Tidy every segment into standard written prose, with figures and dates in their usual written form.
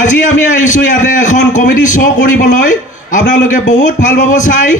আজি আমি আহিছোঁ ইয়াতে এখন কমেডি শ্ব' কৰিবলৈ আপোনালোকে বহুত ভাল পাব চাই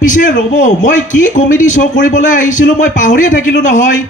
পিছে ৰ'ব মই কি কমেডি শ্ব' কৰিবলৈ আহিছিলোঁ মই পাহৰিয়ে থাকিলোঁ নহয়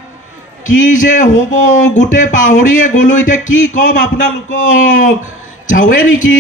কি যে হ'ব গোটেই পাহৰিয়ে গ'লোঁ এতিয়া কি ক'ম আপোনালোকক যাওঁৱে নেকি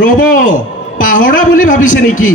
ৰ'ব পাহৰা বুলি ভাবিছে নেকি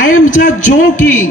আই এম জাষ্ট জ'কিং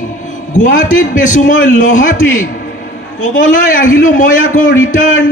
গুৱাহাটীত বেচোঁ মই লহাটী ক'বলৈ আহিলোঁ মই আকৌ ৰিটাৰ্ণ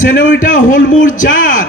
চেনেৰিটা হ'ল মোৰ জান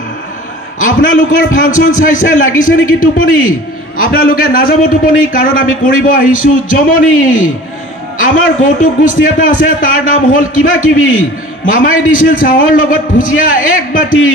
আপোনালোকৰ ফাংচন চাই চাই লাগিছে নেকি টোপনি আপোনালোকে নাযাব টোপনি কাৰণ আমি কৰিব আহিছোঁ জমনি আমাৰ গৌতুক গোষ্ঠী এটা আছে তাৰ নাম হ'ল কিবা কিবি মামাই দিছিল চাহৰ লগত ভুজিয়া এক বাটি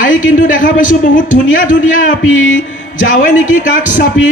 আহি কিন্তু দেখা পাইছোঁ বহুত ধুনীয়া ধুনীয়া আপি যাওঁৱে নেকি কাষ চাপি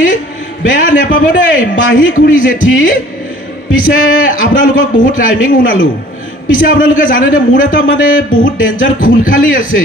বেয়া নেপাব দেই মাহী খুৰী জেঠি পিছে আপোনালোকক বহুত ৰাইমিং শুনালোঁ পিছে আপোনালোকে জানেনে মোৰ এটা মানে বহুত ডেঞ্জাৰ খুলখালি আছে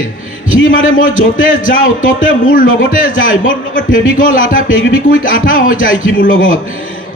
সি মানে মই য'তে যাওঁ ততে মোৰ লগতে যায় মোৰ লগত ফেভিকল আঠা ফেভিকুইক আঠা হৈ যায় সি মোৰ লগত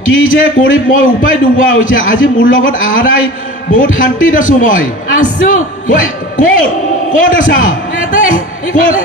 কি যে কৰিম মই উপায় নোহোৱা হৈছে আজি মোৰ লগত আহাৰাই বহুত শান্তিত আছোঁ মই আছোঁ ক'ত আছা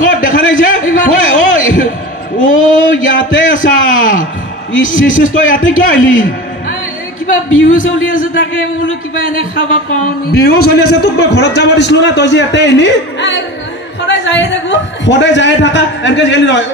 ক'ত দেখা নাই যে ঐ ইয়াতে আছা ইচ তই ইয়াতে কিয় আহিলি কিবা বিহু চলি আছে তাকে বোলো কিবা এনে খাব পাওঁ বিহু চলি আছে তোক মই ঘৰত যাব দিছিলোঁ না তই যে ইয়াতে আহিলি সদায় যায়ে থাকো সদায় যায়ে থাকা এনেকে গেলি নহয়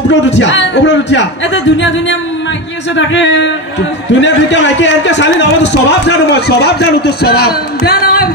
ওপৰত উঠিয়া এটা ধুনীয়া ধুনীয়া মাইকী আছে তাকে ধুনীয়া ধুনীয়া মাইকী এনেকে চালি নহয় তোৰ স্বভাৱ জানো তোৰ স্বভাৱ বেয়া নহয়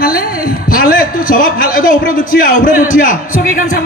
ভালে তোৰ স্বভাৱ ভাল এটা ওপৰত উঠিয়া চকীখন চাব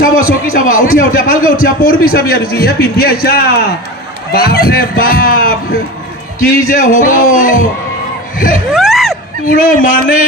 চাব চকী চাব উঠিয়া ভালকে উঠিয়া পৰবি চাবি আৰু যিহে পিন্ধি আহিছা বাপৰে বাপ কি যে হ'ব তোৰ মানে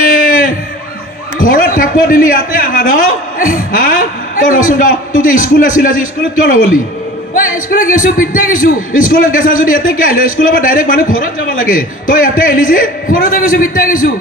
ঘৰত থাকিব দিলি ইয়াতে আহা ন হা তই ৰচোন তোৰ যে স্কুল আছিল আজি স্কুলত কিয় নগলি স্কুলত গৈছোঁ বিদ্যা গৈছোঁ স্কুলত গেছা যদি ইয়াতে কিয় আহিলে স্কুলৰ পৰা ডাইৰেক্ট মানে ঘৰত যাব লাগে তই ইয়াতে আহিলি যে ঘৰতে গৈছোঁ বিদ্যা গৈছোঁ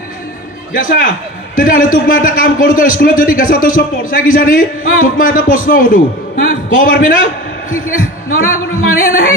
গেছা তেতিয়াহ'লে তোক মই এটা কাম কৰোঁ তই স্কুলত যদি গেছা তই চব পঢ়ছা কিজানি তোক মই এটা প্ৰশ্ন সুধোঁ ক'ব পাৰিবি না নৰা কোনো মানে নাই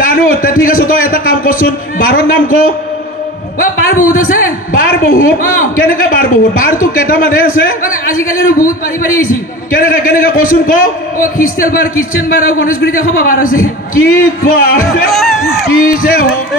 জানো ঠিক আছে তই এটা কাম কৰচোন বাৰৰ নাম ক বাৰ বহুত আছে বাৰ বহুত কেনেকে বাৰ বহুত বাৰটো কেইটামানহে আছে আজিকালি আৰু বহুত পাৰি আহিছে কেনেকে কচোন ক খ্ৰীষ্টান বাৰ খ্ৰীষ্টান বাৰ আৰু গণেশগুৰি দেখা বাৰ আছে কি কোৱা কি যে হ'ব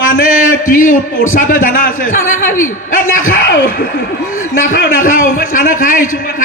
মানে কি পৰচাতে জানা আছে চানা খাবি নাখাওঁ মই চানা খাই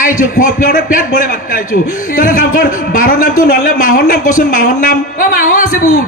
আহিছোঁ পিয়ৰে পেট ভৰে ভাত খাই আহিছোঁ তই কাম কৰ বাৰৰ নামটো নহ'লে মাহৰ নাম কচোন মাহৰ নাম মাহো আছে বহুত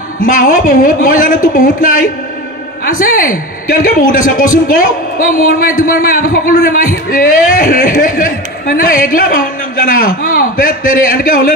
মই জানো তোৰ বহুত নাই আছে কেনেকে বহুত আছে কচোন ক মোৰ মাই তোমাৰ মাই সকলোৰে মাই একলা মাহৰ নাম জানা তেৰে এনেকে হ'লে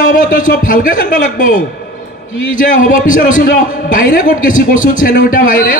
নহ'ব তই চব ভালকে জানিব লাগিব কি যে হ'ব পিছে ৰচোন বাহিৰে ক'ত গেছি কচোন চেনেউটা বাহিৰে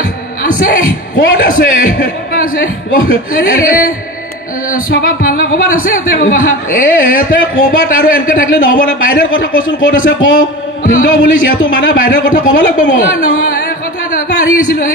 আছে ক'ত আছে স্বভাৱ ভাল না ক'বাত আছে এতে ক'বাত আৰু এনেকে থাকিলে নহ'ব না বাহিৰৰ কথা কচোন ক'ত আছে ক হিন্দু বুলি যিহেতু মানে বাহিৰৰ কথা ক'ব লাগিব মই নহয় কথা পাহৰি গৈছিলোঁ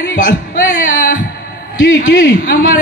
কি আমাৰ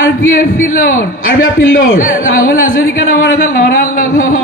আৰ পি এফ ফিল্ডৰ ৰাহুল হাজৰিকা নামৰ এটা ল'ৰাৰ লগত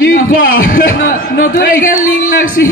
কি কোৱা নতুন লিংক লাগছি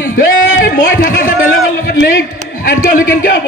মই থাকাতে বেলেগৰ লগত লিংক এনেকে হ'লে কেনেকে হ'ব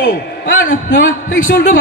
চলটো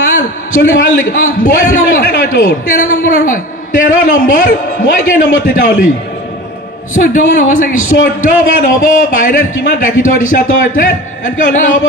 ভাল নেকি মই নহয় তোৰ 13 নম্বৰৰ হয় 13 নম্বৰ মই কেই নম্বৰ তেতিয়াহ'লে 14 মান হ'ব চাগে 14 মান হ'ব বাহিৰত কিমান ৰাখি থৈ দিছা তই এনেকে হ'লে নহ'ব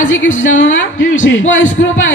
আজি কি হৈছে জানো না কি হৈছে মই স্কুলৰ পৰা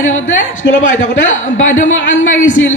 আহি থাকোঁতে বাইদেউ মোক আনবা গৈছিল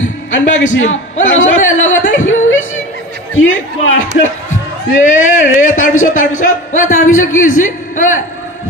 লগতে সিও গৈছিল কি কোৱা তাৰপিছত কি হৈছে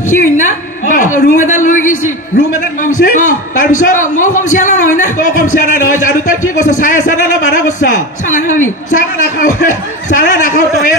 সি না ৰুম এটা লৈ গৈছে তাৰপিছত মই কম চিয়ানা নহয় না তই কম চিয়ানা নহয় জানো তই কি কৈছা চাই আছা না মানা কৈছা চানা খাবি চানা নাখাওঁ তই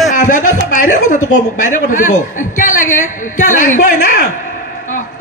বাহিৰৰ কথাটো ক মোক বাহিৰৰ কথাটো ক কিয় লাগে না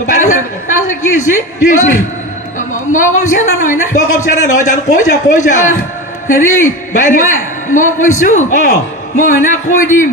তাৰপিছত কি হৈছে মই কম চিয়ানা নহয় না তই কম চিয়ানা নহয় জানো কৈ যা হেৰি মই কৈছোঁ মই হয় না কৈ দিম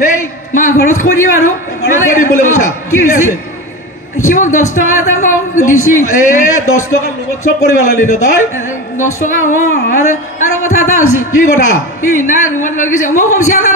সেই মা ঘৰত কৈ দিম আৰু কি হৈছে সি মোক 10 টকা এটা মোক দিছি 10 টকা লগত চব কৰিব লাগিলি তই 10 টকা আৰু কথা এটা আছে কি কথা কি না ৰুমত লৈ গৈছে মই কম চিয়ানা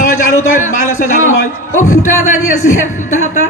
নহয় জানো তই মাল আছে জানো মই ফুটা এটা দি আছে ফুটা এটা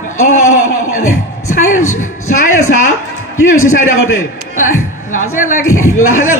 চাই আছা কি কি হৈছে চাই আগতে লাজে লাগে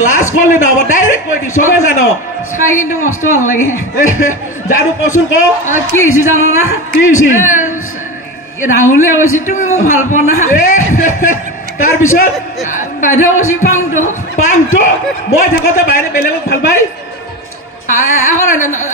লাজ কলে নহ'ব ডাইৰেক্ট কৈ দি চবে জানো চাই কিন্তু মস্ত ভাল লাগে জানো কচোন ক কি হৈছে জানো না কি হৈছে ৰাহুলে কৈছে তুমি মোক ভাল পোৱা না তাৰপিছত বাইদেউ কৈছে পাংটো মই থাকোঁতে বাইৰে বেলেগক ভাল পাই এখন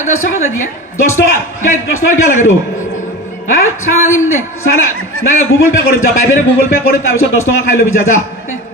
10 টকা দিয়ে 10 টকা কিয় লাগে তোক হা চানা দিম দে চানা নাই গুগল পে কৰিম যা বাইৰে গুগল পে কৰিম তাৰপিছত 10 টকা খাই ল'বি যা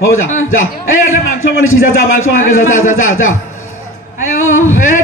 হ'ব যা এই এটা মাংস বনিছি যা মাংস খাকে যা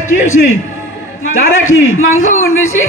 কি হৈছে যাৰে কি মাংস গুন্ধাইছি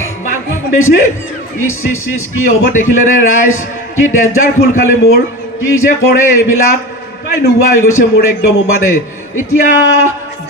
ইছ কি হ'ব দেখিলে নে ৰাইজ কি ডেঞ্জাৰ ফুল খালি মোৰ কি যে কৰে এইবিলাক উপায় নোহোৱা হৈ গৈছে মোৰ একদম মানে এতিয়া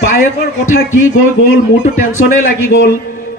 বায়েকৰ কথা কি গ'ল মোৰতো টেনচনে লাগি গ'ল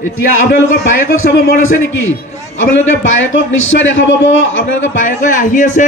এতিয়া আপোনালোকৰ বায়েকক চাব মন আছে নেকি আপোনালোকে বায়েকক নিশ্চয় দেখা পাব আপোনালোকে বায়েকে আহি আছে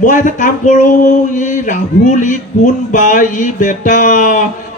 মই এটা কাম কৰোঁ এই ৰাহুল ই কোন বা ই বেটা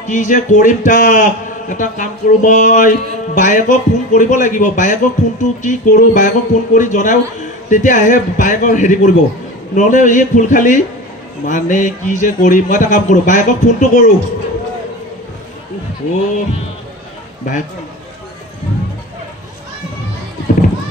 কি যে কৰিম তাক এটা কাম কৰোঁ মই বায়েকক ফোন কৰিব লাগিব বায়েকক ফোনটো কি কৰোঁ বায়েকক ফোন কৰি জনাওঁ তেতিয়াহে বায়েকক হেৰি কৰিব নহ'লে এই ফুল খালি মানে কি যে কৰিম মই এটা কাম কৰোঁ বায়েকক ফোনটো কৰোঁ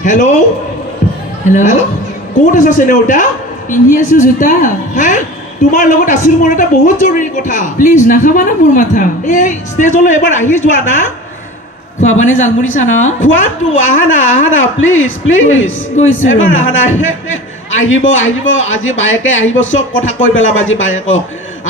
হেল্ল' ক'ত আছা চেনেউতা পিন্ধি আছো জোতা হা তোমাৰ লগত আছিল মোৰ এটা বহুত জৰুৰী কথা প্লিজ নাখাবা না মোৰ মাথা এই ষ্টেজলৈ এবাৰ আহি যোৱা না খোৱাবানে জালমুড়ি চানা খোৱাটো আহা না প্লিজ এবাৰ আহা না আহিব আজি বায়েকে আহিব চব কথা কৈ পেলাম আজি বায়েকক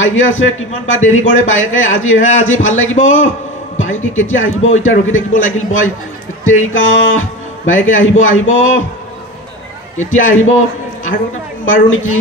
আহি আছে কিমান বা দেৰি কৰে বায়েকে আজি ভাল লাগিব বায়েকে কেতিয়া আহিব এতিয়া ৰখি থাকিব লাগিল মই তেৰিকা বায়েকে আহিব কেতিয়া আহিব আৰু এটা ফোন মাৰোঁ নেকি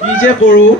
কি যে কৰোঁ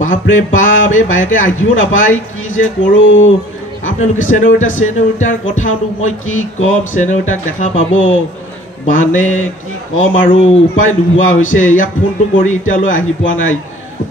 বাপৰে বাপ এই বায়েকে আহিও নাপায় কি যে কৰোঁ আপোনালোকে চেনেউতাৰ কথানো মই কি ক'ম চেনেউতাক দেখা পাব মানে কি ক'ম আৰু উপায় নোহোৱা হৈছে ইয়াক ফোনটো কৰি এতিয়ালৈ আহি পোৱা নাই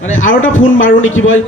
মানে আৰু এটা ফোন মাৰোঁ নেকি মই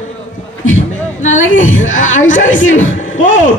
নালাগে আহিছা নেকি ক'ত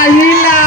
আহিলা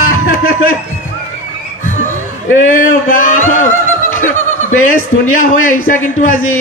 বেছ ধুনীয়া হৈ আহিছা কিন্তু আজি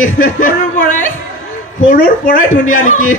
সৰুৰ পৰাই ধুনীয়া নেকি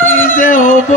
কি যে হ'ব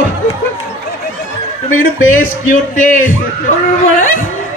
তুমি কিন্তু বেছ কিউট দেই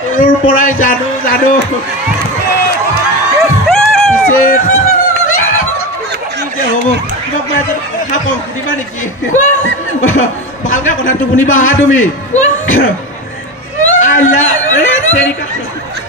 সৰুৰ পৰাই জানো পিছে কি যে হ'ব তোমাক মই এটা কথা কওঁ শুনিবা নেকি ভালকৈ কথাটো শুনিবা আহা তুমি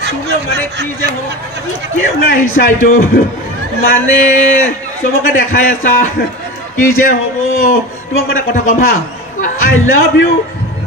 তুমিও মানে কি যে হ'ব কি ওলাই আহিছা এইটো মানে চবকে দেখাই আছা কি যে হ'ব তোমাক মানে কথা ক'ম হা আই লাভ ইউ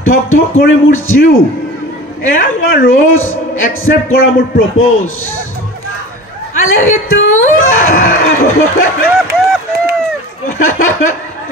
ধক কৰি মোৰ জিউ এয়া লোৱা ৰ'জ একচেপ্ট কৰা মোৰ propose I love you too.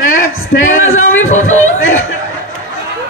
Thanks.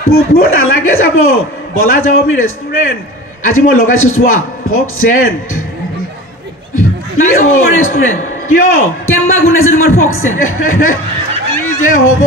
ফুফু নালাগে যাব বলা যাওঁ আমি ৰেষ্টুৰেণ্ট আজি মই লগাইছোঁ চোৱা ফক চেণ্ট কিয় কেম্বা গুণাইছে তোমাৰ ফক চেণ্ট কি যে হ'ব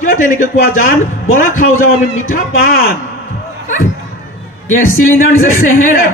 কিয় তেনেকৈ কোৱা জান বলা খাওঁ যাওঁ আমি মিঠা পান গেছ চিলিণ্ডাৰ নিচা চেহেৰা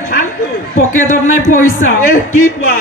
পকেটত নাই পইচা কি কোৱা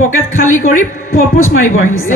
পকেট খালী কৰি প্ৰপ'জ মাৰিব আহিছে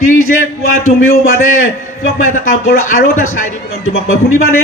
কি যে কোৱা তুমিও মানে তোমাক মই এটা কাম কৰোঁ আৰু এটা চাই দিম নাম তোমাক মই শুনিবানে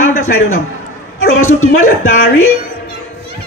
আৰু এটা চাই দিওঁ নাম ৰ'বাচোন তোমাৰ যে দাড়ি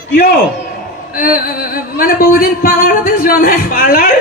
কিয় মানে বহুদিন পাৰ্লাৰতে যোৱা নাই পাৰ্লাৰ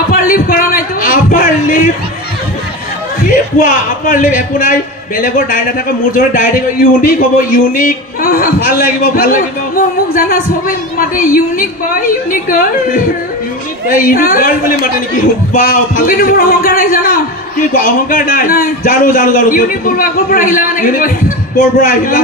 আপাৰ লিপ কৰা নাইতো আপাৰ লিপ কি কোৱা আপাৰ লিপ একো নাই বেলেগৰ দাড়ি নাথাকে মোৰ জোৰে দাড়ি থাকিব ইউনিক হ'ব ইউনিক ভাল লাগিব মোক জানা চবে মাতে ইউনিক বয় ইউনিক গাৰ্ল বুলি মাতে নেকি বাও ভাল কিন্তু মোৰ অহংকাৰ নাই জানা কি কোৱা অহংকাৰ নাই জানো ইউনিক বল আগৰ পৰা আহিলা মানে ক'ৰ পৰা আহিলা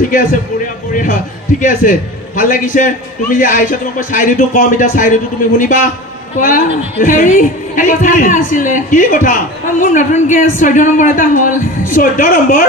ঠিকে আছে বঢ়িয়া ঠিকে আছে ভাল লাগিছে তুমি যে আহিছা তোমাক মই চাইৰিটো কম এতিয়া চাইৰিটো তুমি শুনিবা হেৰি কথা এটা আছিলে কি কথা মোৰ নতুনকে 14 নম্বৰ এটা হ'ল 14 নম্বৰ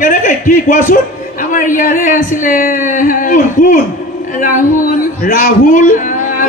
কেনেকৈ কি কোৱাচোন আমাৰ ইয়াৰে আছিলে কোন ৰাহুল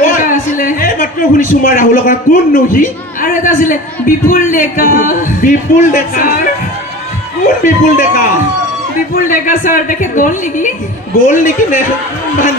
এটা আছিলে এই মাত্ৰ শুনিছোঁ মই ৰাহুলৰ কথা কোন নহি আৰু এটা আছিলে বিপুল ডেকা কোন বিপুল ডেকা বিপুল ডেকা ছাৰ তেখেত গ'ল নেকি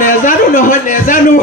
নেজানো নহয় নেজানো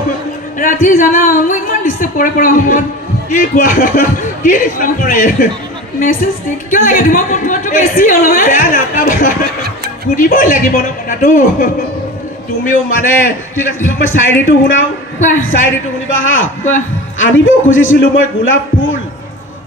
ৰাতি জানা মই ইমান ডিষ্টাৰ্ব কৰে পৰা সময়ত কি কোৱা কি ডিষ্টাৰ্ব কৰে মেছেজ কিয় লাগে তোমাক ফটোটো বেছি হ'ল বেয়া নাপাবা সুধিবই লাগিব ন কথাটো তুমিও মানে ঠিক আছে তোমাক মই চাইৰিটো শুনাও চাইৰিটো শুনিবা হা আনিব খুজিছিলো মই গোলাপ ফুল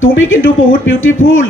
তুমি কিন্তু বহুত বিউটিফুল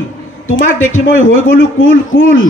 তোমাক দেখি মই হৈ গ'লো কুল কুল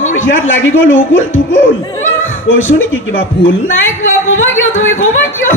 মোৰ হিয়াত লাগি গ'ল উকুল টুকুল কৈছো নেকি কিবা ফুল নাই ক'বা কিয় তুমি ক'বা কিয়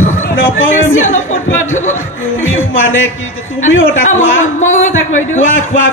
তুমিও মানে কি তুমিও এটা কোৱা ময়ো এটা কৈ দিওঁ কোৱা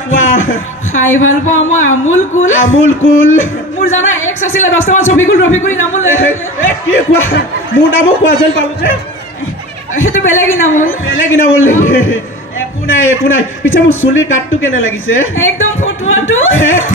খাই ভাল পাওঁ মই আমুল কুল মোৰ জানা এক্স আছিলে 10টামান ছবিকুল ৰফিকুল নামুল কি কোৱা মোৰ নামো কোৱা যেন পালো যে সেইটো বেলেগ নামুল নেকি একো নাই পিছে মোৰ চুলিৰ কাটটো কেনে লাগিছে একদম ফটোটো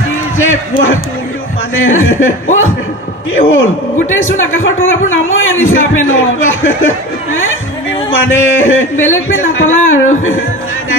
কি যে কোৱা তুমিও মানে কি হ'ল গোটেই চোন আকাশৰ তৰাবোৰ নামই আনিছা পেনত মানে বেলেগ পেন নাপালা আৰু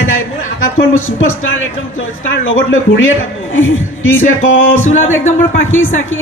নাই মোৰ আকাশখন মোৰ ছুপাৰষ্টাৰ একদম ষ্টাৰ লগত লৈ ঘূৰিয়ে থাকো কি যে কম চুলাত একদম পুৰা পাখি চাকি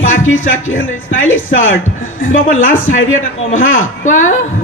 ষ্টাইলিছ চাৰ্ট তোমাক মই লাষ্ট চাইডি এটা কম হা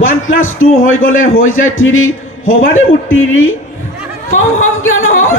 1+2 হৈ গ'লে হৈ যায় 3 হবানে মোৰ তিৰি হম কিয় নহম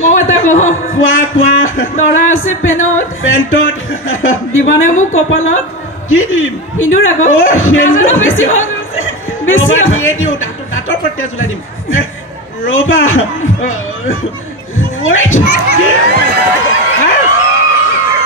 মই এটা কওঁ কোৱা দৰা আছে পেণ্টত দিবানে মোক কপালত কি দিম হিন্দুৰ আগত বেছি দিয়ে দিওঁ দাঁতৰ পৰা তেজ ওলাই দিম ৰবা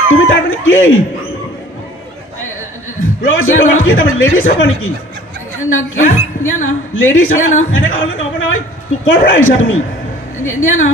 তুমি তাৰমানে কি ৰবা কি তাৰমানে লেডিজ হ'ব নেকি লেডিজ এনেকা হ'লে নহ'ব নহয় ক'ৰ পৰা আহিছা তুমি দিয়া না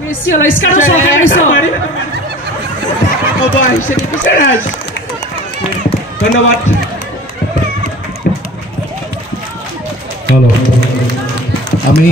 বেছি হ'ল স্কাৰ্টৰ চৰকাৰ হ'ব আহিছে ধন্যবাদ আমি